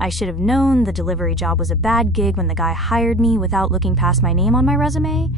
I should have known the delivery job was a bad gig when the guy hired me without looking past my name on my resume.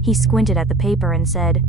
He squinted at the paper and said,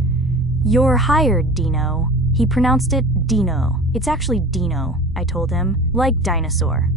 "You're hired, Dino." He pronounced it Dino. It's actually Dino, I told him, like dinosaur.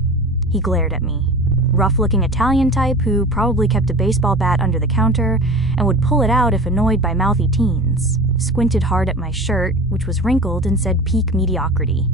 He glared at me. Rough-looking Italian type who probably kept a baseball bat under the counter and would pull it out if annoyed by mouthy teens. Squinted hard at my shirt, which was wrinkled, and said peak mediocrity.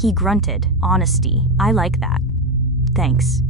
He grunted. Honesty. I like that. Thanks.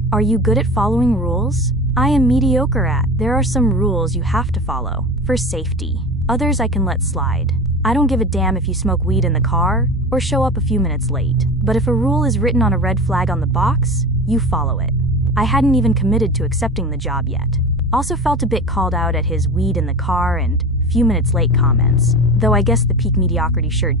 Are you good at following rules? I am mediocre at. There are some rules you have to follow. For safety. Others I can let slide. I don't give a damn if you smoke weed in the car or show up a few minutes late. But if a rule is written on a red flag on the box, you follow it. I hadn't even committed to accepting the job yet. Also felt a bit called out at his weed in the car and few minutes late comments, though I guess the peak mediocrity shirt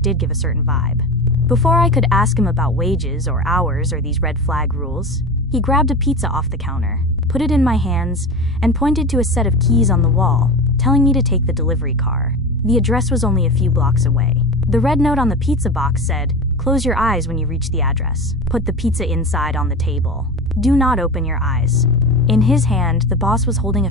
did give a certain vibe. Before I could ask him about wages or hours or these red flag rules, he grabbed a pizza off the counter, put it in my hands, and pointed to a set of keys on the wall, telling me to take the delivery car. The address was only a few blocks away. The red note on the pizza box said, "Close your eyes when you reach the address. Put the pizza inside on the table. Do not open your eyes." In his hand, the boss was holding a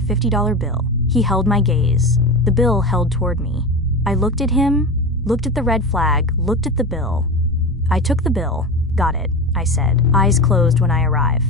$50 bill. He held my gaze. The bill held toward me. I looked at him, looked at the red flag, looked at the bill. I took the bill. "Got it," I said, eyes closed when I arrive.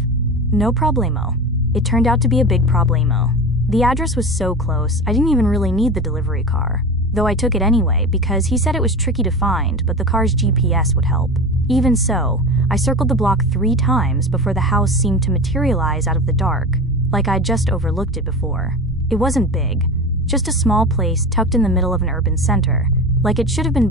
No problemo. It turned out to be a big problemo. The address was so close, I didn't even really need the delivery car. Though I took it anyway because he said it was tricky to find, but the car's GPS would help. Even so, I circled the block 3 times before the house seemed to materialize out of the dark, like I'd just overlooked it before. It wasn't big, just a small place tucked in the middle of an urban center, like it should have been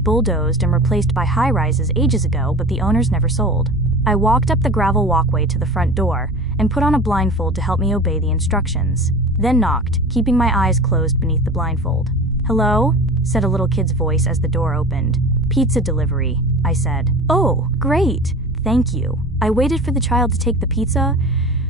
bulldozed and replaced by high-rises ages ago, but the owners never sold. I walked up the gravel walkway to the front door and put on a blindfold to help me obey the instructions, then knocked, keeping my eyes closed beneath the blindfold. "Hello?" said a little kid's voice as the door opened. "Pizza delivery," I said. "Oh, great. Thank you." I waited for the child to take the pizza,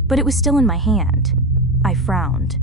but it was still in my hand. I frowned.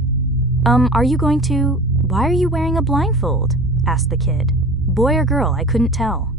Why are you wearing a blindfold?" asked the kid. Boy or girl, I couldn't tell.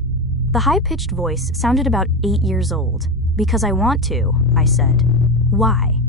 The high-pitched voice sounded about 8 years old. "Because I want to," I said. "Why?"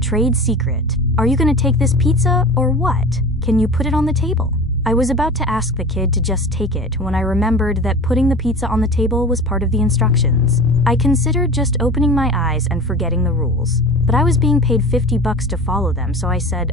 "Trade secret. Are you gonna take this pizza or what? Can you put it on the table?" I was about to ask the kid to just take it when I remembered that putting the pizza on the table was part of the instructions. I considered just opening my eyes and forgetting the rules, but I was being paid $50 to follow them, so I said,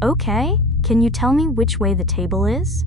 Okay, can you tell me which way the table is?"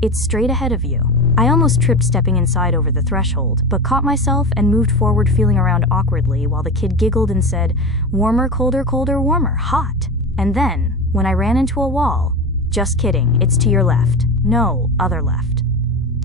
"It's straight ahead of you." I almost tripped stepping inside over the threshold, but caught myself and moved forward feeling around awkwardly while the kid giggled and said, "Warmer, colder, colder, warmer, hot." And then, when I ran into a wall, "Just kidding, it's to your left. No, other left."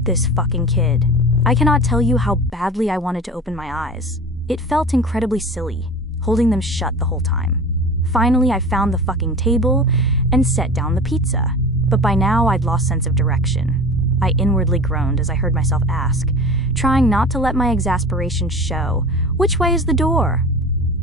This fucking kid. I cannot tell you how badly I wanted to open my eyes. It felt incredibly silly, holding them shut the whole time. Finally, I found the fucking table and set down the pizza. But by now, I'd lost sense of direction. I inwardly groaned as I heard myself ask, trying not to let my exasperation show, "Which way is the door?"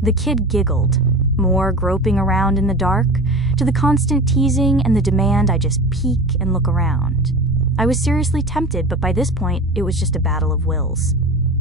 The kid giggled, more groping around in the dark, to the constant teasing and the demand I just peek and look around. I was seriously tempted, but by this point, it was just a battle of wills.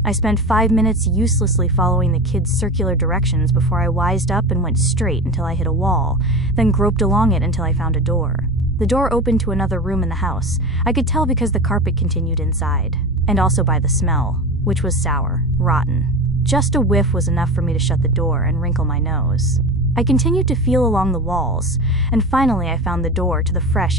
I spent 5 minutes uselessly following the kid's circular directions before I wised up and went straight until I hit a wall, then groped along it until I found a door. The door opened to another room in the house. I could tell because the carpet continued inside, and also by the smell, which was sour, rotten. Just a whiff was enough for me to shut the door and wrinkle my nose. I continued to feel along the walls, and finally I found the door to the fresh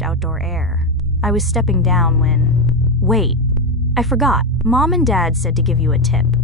outdoor air. I was stepping down when... Wait, I forgot. Mom and Dad said to give you a tip.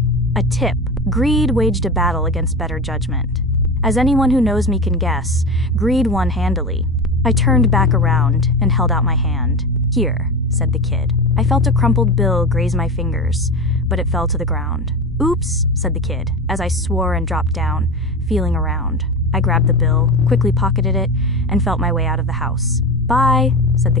A tip. Greed waged a battle against better judgment. As anyone who knows me can guess, greed won handily. I turned back around and held out my hand. "Here," said the kid. I felt a crumpled bill graze my fingers, but it fell to the ground. "Oops," said the kid, as I swore and dropped down, feeling around. I grabbed the bill, quickly pocketed it, and felt my way out of the house. "Bye," said the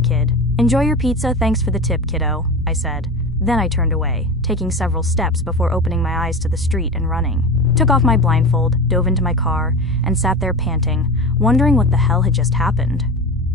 kid. "Enjoy your pizza, thanks for the tip, kiddo," I said. Then I turned away, taking several steps before opening my eyes to the street and running. Took off my blindfold, dove into my car, and sat there panting, wondering what the hell had just happened.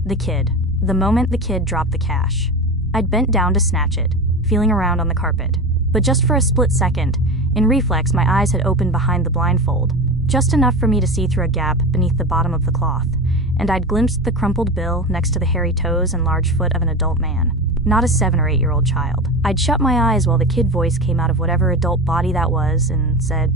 The kid. The moment the kid dropped the cash. I'd bent down to snatch it, feeling around on the carpet. But just for a split second, in reflex my eyes had opened behind the blindfold, just enough for me to see through a gap beneath the bottom of the cloth, and I'd glimpsed the crumpled bill next to the hairy toes and large foot of an adult man, not a 7 or 8-year-old child. I'd shut my eyes while the kid voice came out of whatever adult body that was and said,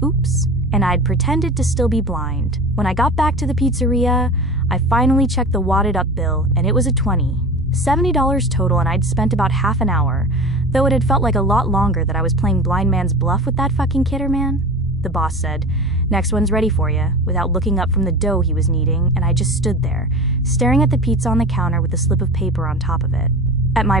"Oops," and I'd pretended to still be blind. When I got back to the pizzeria, I finally checked the wadded up bill, and it was a 20. $70 total, and I'd spent about half an hour, though it had felt like a lot longer that I was playing blind man's bluff with that fucking kidder man. The boss said, "Next one's ready for you," without looking up from the dough he was kneading, and I just stood there, staring at the pizza on the counter with a slip of paper on top of it. At my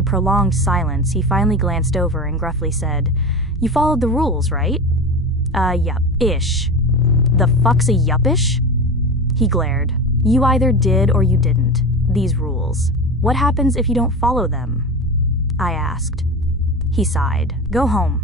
prolonged silence, he finally glanced over and gruffly said, "You followed the rules, right?" Yup. Ish. The fuck's a yup-ish? He glared. "You either did or you didn't. These rules. What happens if you don't follow them?" I asked. He sighed. "Go home."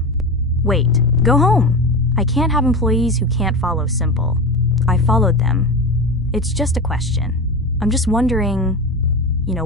"Wait, go home? I can't have employees who can't follow simple." I followed them. "It's just a question. I'm just wondering,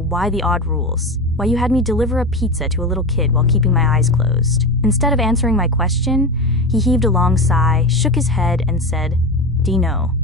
why the odd rules? Why you had me deliver a pizza to a little kid while keeping my eyes closed?" Instead of answering my question, he heaved a long sigh, shook his head, and said, Dino,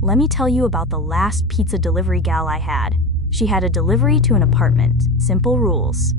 let me tell you about the last pizza delivery gal I had. She had a delivery to an apartment. Simple rules.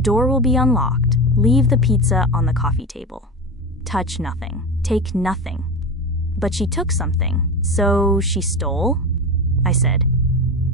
Door will be unlocked. Leave the pizza on the coffee table. Touch nothing. Take nothing. But she took something. So she stole? I said.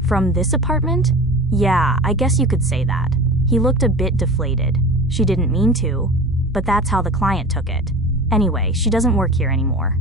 From this apartment? Yeah, I guess you could say that. He looked a bit deflated. She didn't mean to, but that's how the client took it. Anyway, she doesn't work here anymore.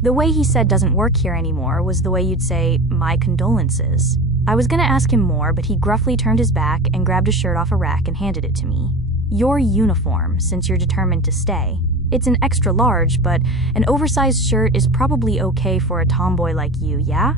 The way he said doesn't work here anymore was the way you'd say, "My condolences." I was gonna ask him more, but he gruffly turned his back and grabbed a shirt off a rack and handed it to me. "Your uniform, since you're determined to stay. It's an extra large, but an oversized shirt is probably okay for a tomboy like you, yeah?"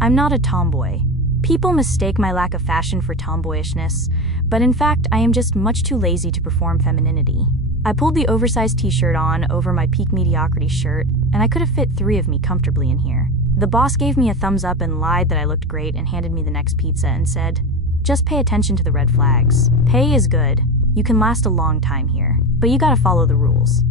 I'm not a tomboy. People mistake my lack of fashion for tomboyishness, but in fact, I am just much too lazy to perform femininity. I pulled the oversized t-shirt on over my peak mediocrity shirt, and I could have fit 3 of me comfortably in here. The boss gave me a thumbs up and lied that I looked great and handed me the next pizza and said, "Just pay attention to the red flags. Pay is good. You can last a long time here, but you gotta follow the rules."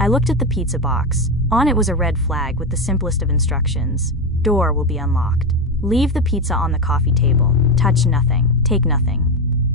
I looked at the pizza box. On it was a red flag with the simplest of instructions. Door will be unlocked. Leave the pizza on the coffee table. Touch nothing. Take nothing.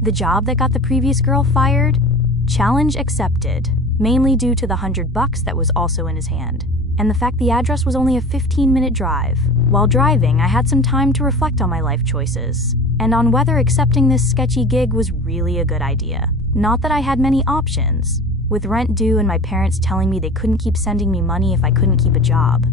The job that got the previous girl fired? Challenge accepted. Mainly due to the $100 that was also in his hand, and the fact the address was only a 15-minute drive. While driving, I had some time to reflect on my life choices, and on whether accepting this sketchy gig was really a good idea. Not that I had many options, with rent due and my parents telling me they couldn't keep sending me money if I couldn't keep a job.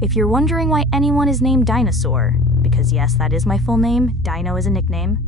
If you're wondering why anyone is named Dinosaur, because yes, that is my full name, Dino is a nickname,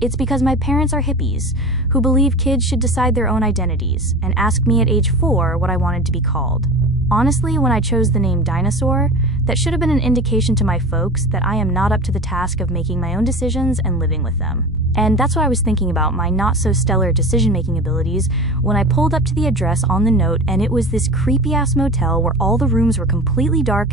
it's because my parents are hippies who believe kids should decide their own identities and asked me at age 4 what I wanted to be called. Honestly, when I chose the name Dinosaur, that should have been an indication to my folks that I am not up to the task of making my own decisions and living with them. And that's what I was thinking about my not-so-stellar decision-making abilities when I pulled up to the address on the note, and it was this creepy-ass motel where all the rooms were completely dark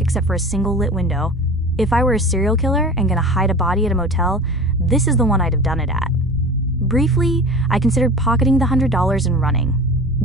except for a single lit window. If I were a serial killer and gonna hide a body at a motel, this is the one I'd have done it at. Briefly, I considered pocketing the $100 and running,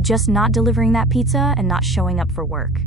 just not delivering that pizza and not showing up for work.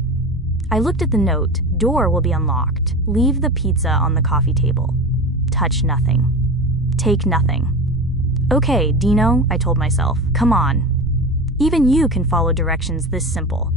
I looked at the note. Door will be unlocked. Leave the pizza on the coffee table. Touch nothing. Take nothing. Okay, Dino, I told myself. Come on. Even you can follow directions this simple.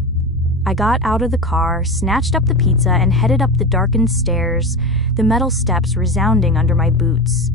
I got out of the car, snatched up the pizza, and headed up the darkened stairs, the metal steps resounding under my boots.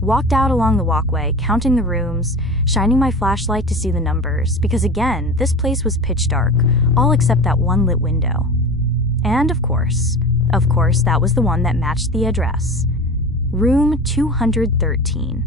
Walked out along the walkway, counting the rooms, shining my flashlight to see the numbers, because again, this place was pitch dark, all except that one lit window. And of course, that was the one that matched the address. Room 213.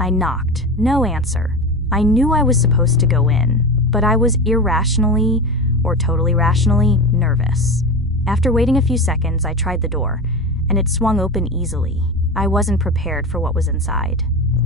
I knocked. No answer. I knew I was supposed to go in, but I was irrationally, or totally rationally, nervous. After waiting a few seconds, I tried the door, and it swung open easily. I wasn't prepared for what was inside.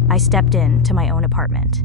I stepped in to my own apartment.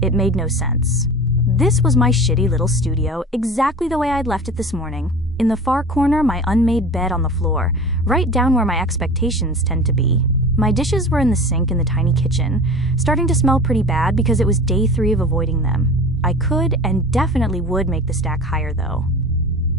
It made no sense. This was my shitty little studio, exactly the way I'd left it this morning. In the far corner, my unmade bed on the floor, right down where my expectations tend to be. My dishes were in the sink in the tiny kitchen, starting to smell pretty bad because it was day 3 of avoiding them. I could and definitely would make the stack higher, though.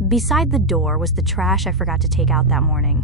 Beside the door was the trash I forgot to take out that morning.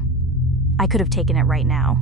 I could have taken it right now.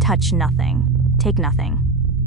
Touch nothing. Take nothing.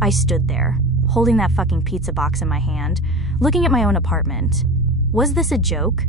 I stood there, holding that fucking pizza box in my hand, looking at my own apartment. Was this a joke?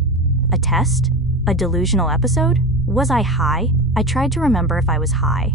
A test? A delusional episode? Was I high? I tried to remember if I was high.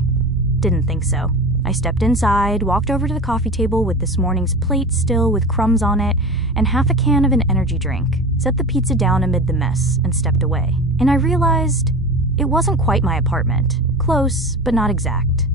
Didn't think so. I stepped inside, walked over to the coffee table with this morning's plate still with crumbs on it, and half a can of an energy drink, set the pizza down amid the mess, and stepped away. And I realized it wasn't quite my apartment. Close, but not exact.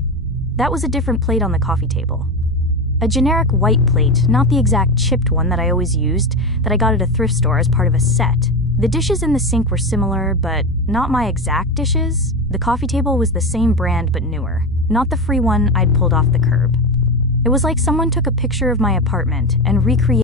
That was a different plate on the coffee table. A generic white plate, not the exact chipped one that I always used, that I got at a thrift store as part of a set. The dishes in the sink were similar, but not my exact dishes. The coffee table was the same brand but newer, not the free one I'd pulled off the curb. It was like someone took a picture of my apartment and recreated